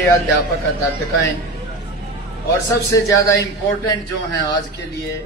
के अध्यापक अध्यापिकाएं और सबसे ज्यादा इम्पोर्टेंट जो हैं आज के लिए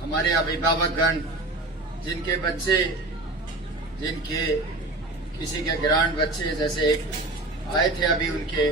हमारे अभिभावकगण, जिनके बच्चे, जिनके किसी के ग्रांड बच्चे, जैसे एक आए थे अभी, उनके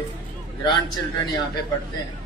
ग्रांड चिल्ड्रन यहाँ पे पढ़ते हैं,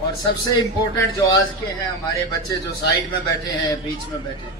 और सबसे इम्पोर्टेंट जो आज के हैं हमारे बच्चे जो साइड में बैठे हैं, बीच में बैठे हैं,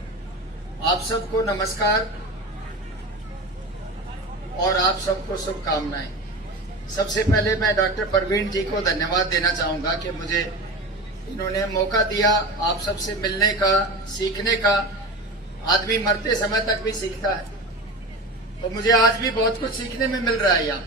आप सबको नमस्कार और आप सबको शुभकामनाएं। सबसे पहले मैं डॉक्टर परवीन जी को धन्यवाद देना चाहूंगा कि मुझे इन्होंने मौका दिया आप सबसे मिलने का, सीखने का। आदमी मरते समय तक भी सीखता है, तो मुझे आज भी बहुत कुछ सीखने में मिल रहा है यहाँ।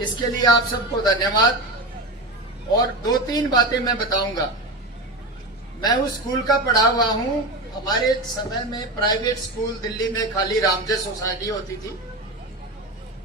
इसके लिए आप सबको धन्यवाद। और 2-3 बातें मैं बताऊंगा। मैं उस स्कूल का पढ़ा हुआ हूं। हमारे समय में प्राइवेट स्कूल दिल्ली में खाली रामजस सोसाइटी होती थी,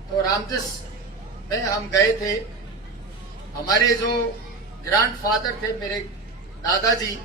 तो रामजस में हम गए थे। हमारे जो ग्रैंडफादर थे, मेरे दादाजी,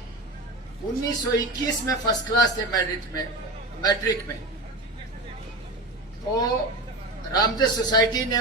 1921 में फर्स्ट क्लास थे मैट्रिक में। तो रामजस सोसाइटी ने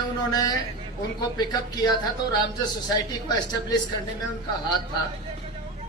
उनको पिकअप किया था, तो रामजस सोसाइटी को एस्टेब्लिश करने में उनका हाथ था।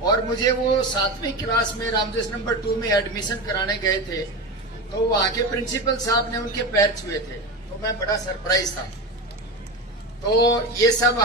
और मुझे वो 7वीं क्लास में रामजस नंबर 2 में एडमिशन कराने गए थे, तो वहां के प्रिंसिपल साहब ने उनके पैर छुए थे, तो मैं बड़ा सरप्राइज था। तो ये सब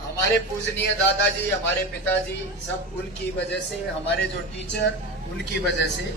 हमारे पूजनीय दादाजी, हमारे पिताजी, सब उनकी वजह से, हमारे जो टीचर उनकी वजह से।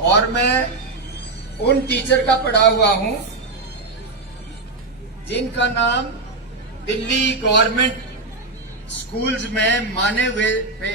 और मैं उन टीचर का पढ़ा हुआ हूं जिनका नाम दिल्ली गवर्नमेंट स्कूल्स में माने हुए पे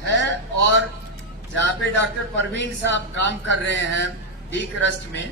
है और जहाँ पे डॉक्टर परवीन साहब काम कर रहे हैं डी क्रस्ट में।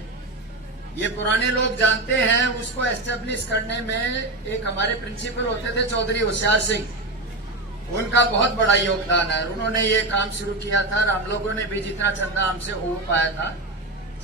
ये पुराने लोग जानते हैं, उसको एस्टेब्लिश करने में एक हमारे प्रिंसिपल होते थे चौधरी होशियार सिंह, उनका बहुत बड़ा योगदान है। उन्होंने ये काम शुरू किया था। हम लोगों ने भी जितना चंदा हमसे हो पाया था,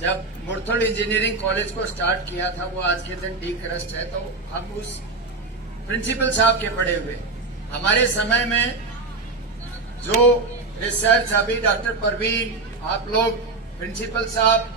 जब मुरथुल इंजीनियरिंग कॉलेज को स्टार्ट किया था, वो आज के दिन डी क्रस्ट है, तो हम उस प्रिंसिपल साहब के पढ़े हुए। हमारे समय में जो रिसर्च अभी डॉक्टर परवीन, आप लोग, प्रिंसिपल साहब,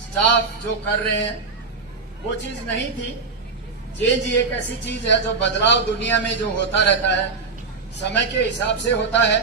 स्टाफ जो कर रहे हैं, वो चीज नहीं थी। चेंज एक ऐसी चीज है जो बदलाव दुनिया में जो होता रहता है, समय के हिसाब से होता है,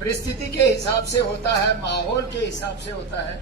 परिस्थिति के हिसाब से होता है, माहौल के हिसाब से होता है।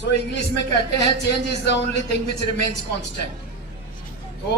सो इंग्लिश में कहते हैं change is the only thing which remains constant. तो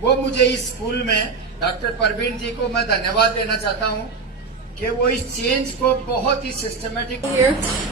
वो मुझे इस स्कूल में डॉक्टर परवीन जी को मैं धन्यवाद देना चाहता हूँ कि वो इस चेंज को बहुत ही सिस्टमेटिक।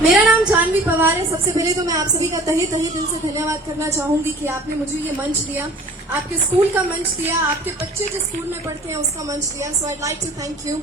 मेरा नाम जानवी पवार है। सबसे पहले तो मैं आप सभी का तहे दिल से धन्यवाद करना चाहूंगी कि आपने मुझे ये मंच दिया, आपके स्कूल का मंच दिया, आपके बच्चे जिस स्कूल में पढ़ते हैं उसका मंच दिया। So I like to thank you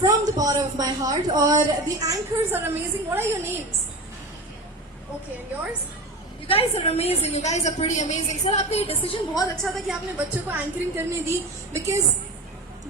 from the bottom of my heart. और the anchors are amazing. What are your names? Okay, and yours? You guys are amazing. You guys are pretty amazing. Sir, आपका ये decision बहुत अच्छा था कि आपने बच्चों को एंकरिंग करने दी, बिकॉज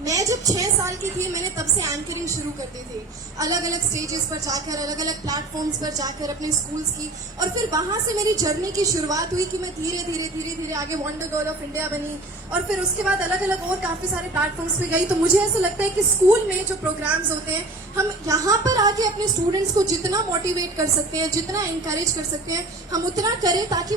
मैं जब 6 साल की थी, मैंने तब से एंकरिंग शुरू कर दी थी, अलग अलग स्टेजेस पर जाकर, अलग अलग प्लेटफॉर्म्स पर जाकर अपने स्कूल्स की। और फिर वहां से मेरी जर्नी की शुरुआत हुई कि मैं धीरे धीरे आगे वंडर गर्ल ऑफ इंडिया बनी, और फिर उसके बाद अलग अलग और काफी सारे प्लेटफॉर्म्स पे गई। तो मुझे ऐसा लगता है कि स्कूल में जो प्रोग्राम्स होते हैं, हम यहाँ पर आके अपने स्टूडेंट्स को जितना मोटिवेट कर सकते हैं, जितना एनकरेज कर सकते हैं, हम उतना करें, ताकि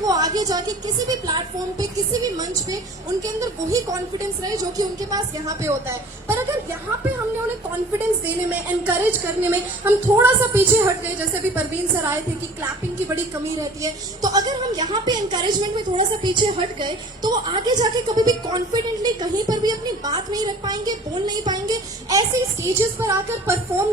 वो आगे जाके किसी भी प्लेटफॉर्म पे, किसी भी मंच पे उनके अंदर वही कॉन्फिडेंस रहे जो कि उनके पास यहाँ पे होता है। पर अगर यहाँ पे हमने उन्हें कॉन्फिडेंस देने में, एनकरेज करने में हम थोड़ा सा पीछे हट गए, जैसे अभी परवीन सर आए थे कि क्लैपिंग की बड़ी कमी रहती है, तो अगर हम यहाँ पे एनकरेजमेंट में थोड़ा सा पीछे हट गए, तो वो आगे जाके कभी भी कॉन्फिडेंटली कहीं पर भी अपनी बात नहीं रख पाएंगे, बोल नहीं पाएंगे, ऐसे स्टेजेस पर आकर परफॉर्म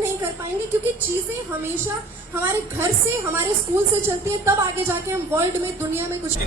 नहीं कर पाएंगे, क्योंकि चीजें हमेशा हमारे घर से, हमारे स्कूल से चलती है, तब आगे जाके हम वर्ल्ड में, दुनिया में कुछ।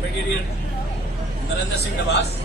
Brigadier Narendra Singh Nawaz,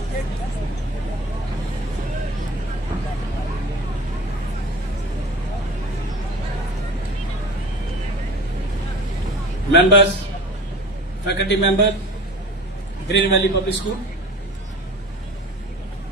members, faculty member, Green Valley Public School,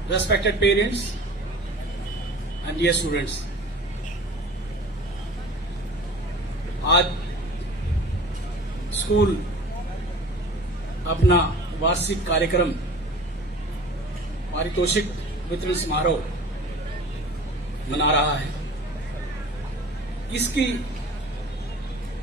respected parents and dear students, आज स्कूल अपना वार्षिक कार्यक्रम पारितोषिक वितरण समारोह मना रहा है। इसकी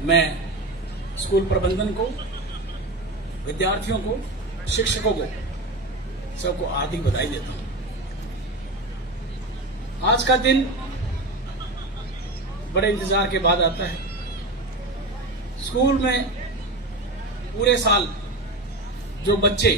मैं स्कूल प्रबंधन को, विद्यार्थियों को, शिक्षकों को, सबको हार्दिक बधाई देता हूं। आज का दिन बड़े इंतजार के बाद आता है। स्कूल में पूरे साल जो बच्चे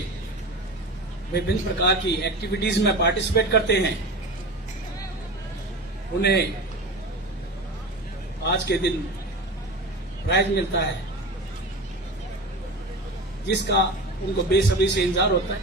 विभिन्न प्रकार की एक्टिविटीज में पार्टिसिपेट करते हैं, उन्हें आज के दिन प्राइज मिलता है, जिसका उनको बेसब्री से इंतजार होता है।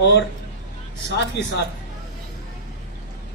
और साथ ही साथ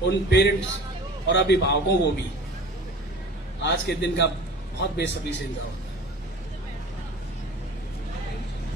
उन पेरेंट्स और अभिभावकों को भी आज के दिन का बहुत बेसब्री से इंतजार होता है।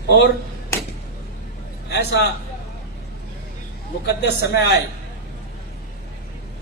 और ऐसा मुकद्दस समय आए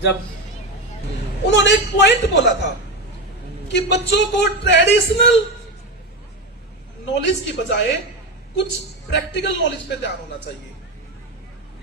जब उन्होंने एक पॉइंट बोला था कि बच्चों को ट्रेडिशनल नॉलेज की बजाय कुछ प्रैक्टिकल नॉलेज पे ध्यान होना चाहिए।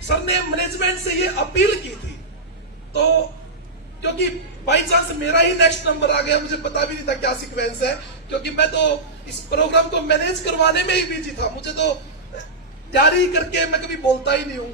सर ने मैनेजमेंट से ये अपील की थी, तो क्योंकि बाई चांस मेरा ही नेक्स्ट नंबर आ गया, मुझे पता भी नहीं था क्या सीक्वेंस है, क्योंकि मैं तो इस प्रोग्राम को मैनेज करवाने में ही बिजी था। मुझे तो तैयारी करके मैं कभी बोलता ही नहीं हूं।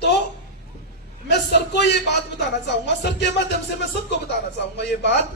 तो मैं सर को ये बात बताना चाहूंगा, सर के माध्यम से मैं सबको बताना चाहूंगा ये बात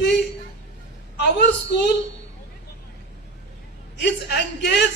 कि our school is engage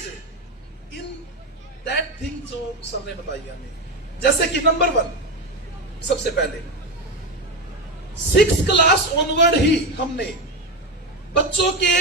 in that thing जो सर ने बताई हमें। जैसे कि नंबर 1, सबसे पहले 6th क्लास ऑनवर्ड ही हमने बच्चों के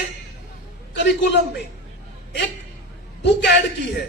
करिकुलम में एक बुक ऐड की है।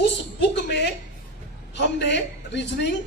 उस बुक में हमने reasoning,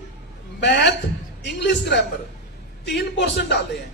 math, English grammar 3 portion डाले हैं।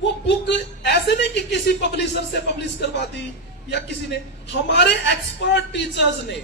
वो बुक ऐसे नहीं कि किसी पब्लिशर से पब्लिश करवा दी या किसी ने, हमारे एक्सपर्ट टीचर्स ने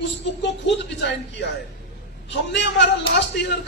उस बुक को खुद डिजाइन किया है। हमने हमारा लास्ट ईयर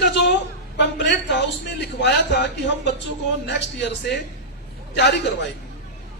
का जो पैम्पलेट था उसमें लिखवाया था कि हम बच्चों को नेक्स्ट ईयर से तैयारी करवाएंगे।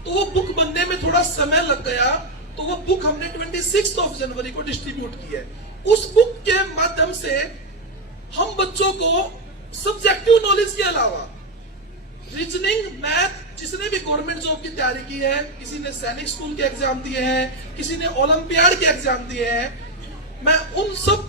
तो वो बुक बनने में थोड़ा समय लग गया, तो वो बुक हमने 26 जनवरी को डिस्ट्रीब्यूट की है। उस बुक के माध्यम से हम बच्चों को सब्जेक्टिव नॉलेज के अलावा रीजनिंग, मैथ, जिसने भी गवर्नमेंट जॉब की तैयारी की है, किसी ने सैनिक स्कूल के एग्जाम दिए हैं, किसी ने ओलंपियाड के एग्जाम दिए हैं, मैं उन सब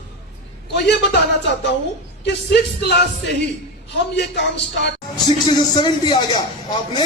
को ये बताना चाहता हूं कि 6th क्लास से ही हम ये काम स्टार्ट 60 से 70 आ गया, आपने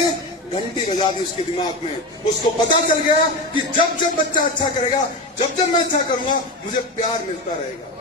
घंटी बजा दी उसके दिमाग में। उसको पता चल गया कि जब जब बच्चा अच्छा करेगा, जब जब मैं अच्छा करूंगा, मुझे प्यार मिलता रहेगा।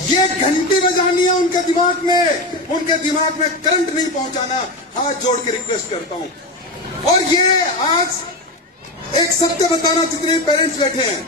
ये घंटी बजानी है उनके दिमाग में करंट नहीं पहुंचाना। हाथ जोड़ के रिक्वेस्ट करता हूं। और ये आज एक सत्य बताना, जितने पेरेंट्स बैठे हैं,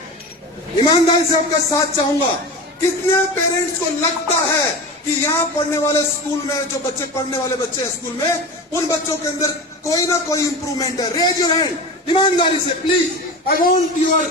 ईमानदारी से आपका साथ चाहूंगा। कितने पेरेंट्स को लगता है कि यहाँ पढ़ने वाले स्कूल में जो बच्चे पढ़ने वाले बच्चे हैं स्कूल में, उन बच्चों के अंदर कोई ना कोई इंप्रूवमेंट है? रेज योर हैंड ईमानदारी से please. I want your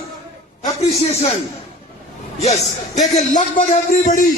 appreciation. Yes, देखिए लगभग एवरीबडी।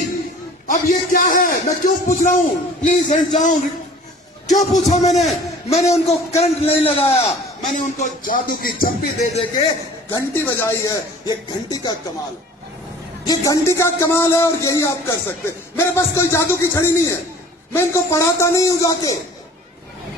अब ये क्या है, मैं क्यों पूछ रहा हूं? Please hand down. क्यों पूछा मैंने उनको करंट नहीं लगाया, मैंने उनको जादू की झप्पी दे दे के घंटी बजाई है। ये घंटी का कमाल, ये घंटी का कमाल है, और यही आप कर सकते। मेरे पास कोई जादू की छड़ी नहीं है, मैं इनको पढ़ाता नहीं हूं, जाके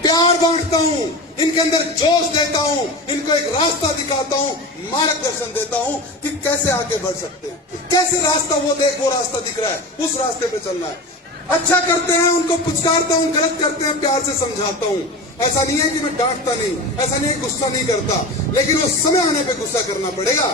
प्यार बांटता हूं, इनके अंदर जोश देता हूं, इनको एक रास्ता दिखाता हूं, मार्गदर्शन देता हूं कि कैसे आगे बढ़ सकते हैं, कैसे रास्ता वो देख, वो रास्ता दिख रहा है, उस रास्ते पे चलना है। अच्छा करते हैं उनको पुचकारता हूं, गलत करते हैं प्यार से समझाता हूं। ऐसा नहीं है कि मैं डांटता नहीं, ऐसा नहीं है गुस्सा नहीं करता, लेकिन वो समय आने पे गुस्सा करना पड़ेगा।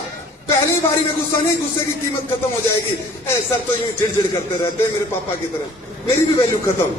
पहली बारी में गुस्सा नहीं, गुस्से की कीमत खत्म हो जाएगी। सर तो यूं चिड़चिड़ करते रहते हैं मेरे पापा की तरह, मेरी भी वैल्यू खत्म।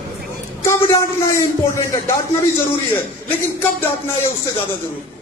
कब डांटना ये इंपॉर्टेंट है, डांटना भी जरूरी है, लेकिन कब डांटना है उससे ज्यादा जरूरी है।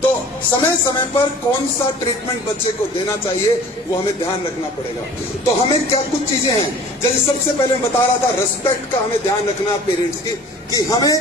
तो समय समय पर कौन सा ट्रीटमेंट बच्चे को देना चाहिए वो हमें ध्यान रखना पड़ेगा। तो हमें क्या कुछ चीजें हैं, जैसे सबसे पहले मैं बता रहा था, रेस्पेक्ट का हमें ध्यान रखना पेरेंट्स की, कि हमें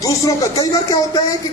दूसरों का, कई बार क्या होता है कि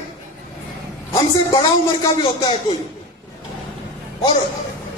हमसे बड़ा उम्र का भी होता है कोई, और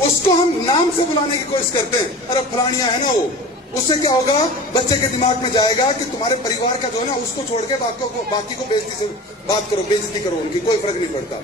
उसको हम नाम से बुलाने की कोशिश करते हैं, अरे फलानिया है ना वो। उससे क्या होगा, बच्चे के दिमाग में जाएगा कि तुम्हारे परिवार का जो है ना, उसको छोड़ के बाकी को बेइज्जती से बात करो, बेइज्जती करो उनकी, कोई फर्क नहीं पड़ता।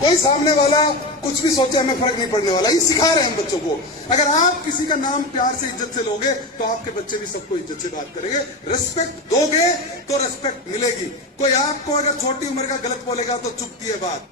कोई सामने वाला कुछ भी सोचे हमें फर्क नहीं पड़ने वाला। ये सिखा रहे हैं हम बच्चों को। अगर आप किसी का नाम प्यार से इज्जत से लोगे तो आपके बच्चे भी सबको इज्जत से बात करेंगे। रिस्पेक्ट दोगे तो रिस्पेक्ट मिलेगी। कोई आपको अगर छोटी उम्र का गलत बोलेगा तो चुपती है बात।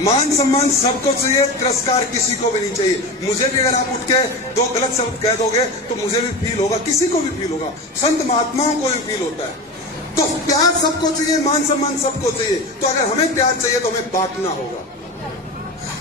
मान सम्मान सबको चाहिए, तिरस्कार किसी को भी नहीं चाहिए। मुझे भी अगर आप उठ के दो गलत शब्द कह दोगे तो मुझे भी फील होगा, किसी को भी फील होगा, संत महात्माओं को भी फील होता है। तो प्यार सबको चाहिए, मान सम्मान सबको चाहिए। तो अगर हमें प्यार चाहिए तो हमें बांटना होगा।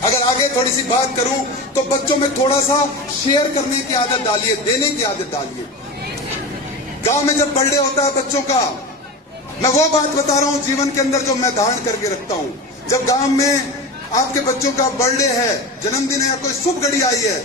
अगर आगे थोड़ी सी बात करूं तो बच्चों में थोड़ा सा शेयर करने की आदत डालिए, देने की आदत डालिए। गांव में जब बर्थडे होता है बच्चों का, मैं वो बात बता रहा हूं जीवन के अंदर जो मैं धारण करके रखता हूं। जब गांव में आपके बच्चों का बर्थडे है, जन्मदिन है या कोई शुभ घड़ी आई है,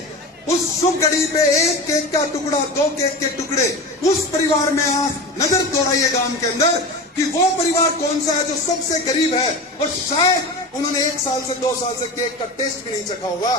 उस शुभ घड़ी पे एक केक का टुकड़ा, दो केक के टुकड़े उस परिवार में आप नजर दौड़ाइए गांव के अंदर कि वो परिवार कौन सा है जो सबसे गरीब है और शायद उन्होंने 1 साल से 2 साल से केक का टेस्ट भी नहीं चखा होगा।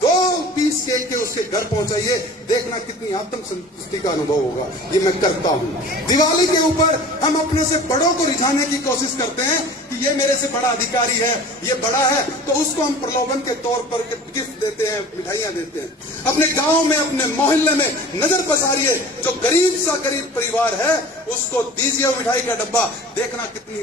2 पीस केक के उसके घर पहुंचाइए, देखना कितनी आत्म संतुष्टि का अनुभव होगा। ये मैं करता हूं। दिवाली के ऊपर हम अपने से बड़ों को रिझाने की कोशिश करते हैं कि ये मेरे से बड़ा अधिकारी है, ये बड़ा है, तो उसको हम प्रलोभन के तौर पर गिफ्ट देते हैं, मिठाइयां देते हैं। अपने गांव में, अपने मोहल्ले में नजर पसारिए, जो गरीब सा गरीब परिवार है उसको दीजिए मिठाई का डब्बा, देखना कितनी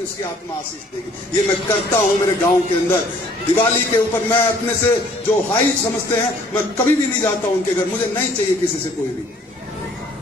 उसकी आत्मा आशीष देगी। ये मैं करता हूं मेरे गांव के अंदर। दिवाली के ऊपर मैं अपने से जो हाई समझते हैं, मैं कभी भी नहीं जाता हूं उनके घर, मुझे नहीं चाहिए किसी से कोई भी।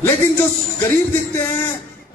लेकिन जो गरीब दिखते हैं,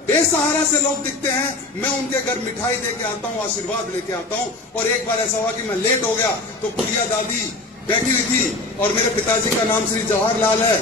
बेसहारा से लोग दिखते हैं, मैं उनके घर मिठाई देके आता हूं, आशीर्वाद लेके आता हूं। और एक बार ऐसा हुआ कि मैं लेट हो गया तो बुढ़िया दादी बैठी हुई थी और मेरे पिताजी का नाम श्री जवाहरलाल है,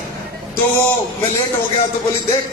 तो वो मैं लेट हो गया तो बोली, देख,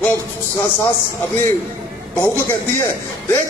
वो सास अपनी बहू को कहती है, देख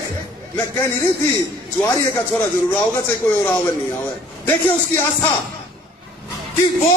मैं कह नहीं रही थी जुआरी का छोरा जरूर आओगा, चाहे कोई और आवर नहीं आवे। देखिए उसकी आशा कि वो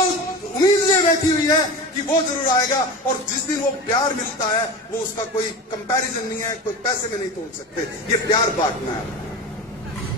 उम्मीद लिए बैठी हुई है कि वो जरूर आएगा। और जिस दिन वो प्यार मिलता है वो उसका कोई कंपैरिजन नहीं है, कोई पैसे में नहीं तोड़ सकते। ये प्यार बांटना है।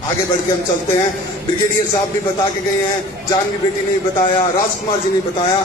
आगे बढ़ के हम चलते हैं। ब्रिगेडियर साहब भी बता के गए हैं, जानवी बेटी ने भी बताया, राजकुमार जी ने बताया।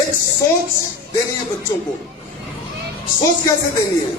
एक सोच देनी है बच्चों को। सोच कैसे देनी है?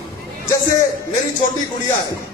जैसे मेरी छोटी गुड़िया है,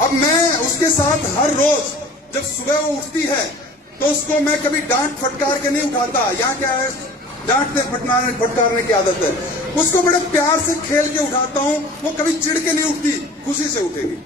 अब मैं उसके साथ हर रोज जब सुबह वो उठती है तो उसको मैं कभी डांट फटकार के नहीं उठाता। यहाँ क्या है, डांटने फटकारने की आदत है। उसको बड़े प्यार से खेल के उठाता हूँ, वो कभी चिढ़ के नहीं उठती, खुशी से उठेगी।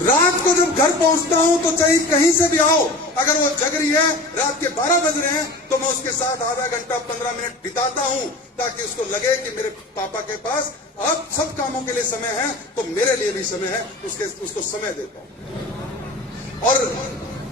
रात को जब घर पहुंचता हूं तो चाहे कहीं से भी आओ, अगर वो जग रही है, रात के 12 बज रहे हैं, तो मैं उसके साथ आधा घंटा 15 मिनट बिताता हूं, ताकि उसको लगे कि मेरे पापा के पास अब सब कामों के लिए समय है, तो मेरे लिए भी समय है। उसको समय देता हूं। और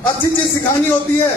अच्छी चीज सिखानी होती है,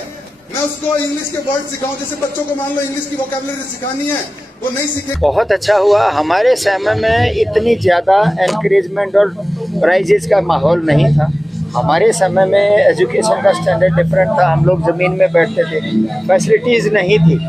मैं उसको इंग्लिश के वर्ड सिखाऊं। जैसे बच्चों को मान लो इंग्लिश की वोकैबुलरी सिखानी है, वो नहीं सीखे। बहुत अच्छा हुआ। हमारे समय में इतनी ज़्यादा एनकरेजमेंट और प्राइजेस का माहौल नहीं था। हमारे समय में एजुकेशन का स्टैंडर्ड डिफरेंट था। हम लोग ज़मीन में बैठते थे, फैसिलिटीज़ नहीं थी।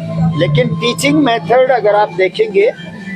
लेकिन टीचिंग मेथड अगर आप देखेंगे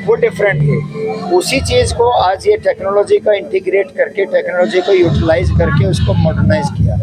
वो डिफरेंट है। उसी चीज़ को आज ये टेक्नोलॉजी का इंटीग्रेट करके, टेक्नोलॉजी को यूटिलाइज करके उसको मॉडर्नाइज किया।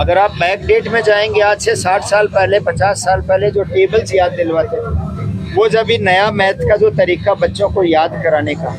अगर आप बैक डेट में जाएंगे, आज से 60 साल पहले, 50 साल पहले जो टेबल्स याद दिलवाते थे, वो जब भी नया मैथ का जो तरीका बच्चों को याद कराने का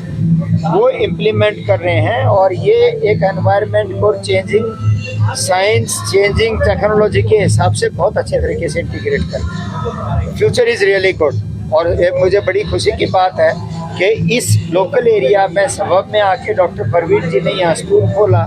वो इम्प्लीमेंट कर रहे हैं। और ये एक एनवायरनमेंट को चेंजिंग साइंस, चेंजिंग टेक्नोलॉजी के हिसाब से बहुत अच्छे तरीके से इंटीग्रेट कर रहे हैं। Future is really good. और मुझे बड़ी खुशी की बात है कि इस लोकल एरिया में सबब में आके डॉक्टर परवीन जी ने यहाँ स्कूल खोला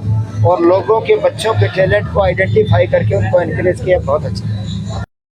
और लोगों के, बच्चों के टैलेंट को आइडेंटिफाई करके उनको एनकरेज किया। बहुत अच्छा।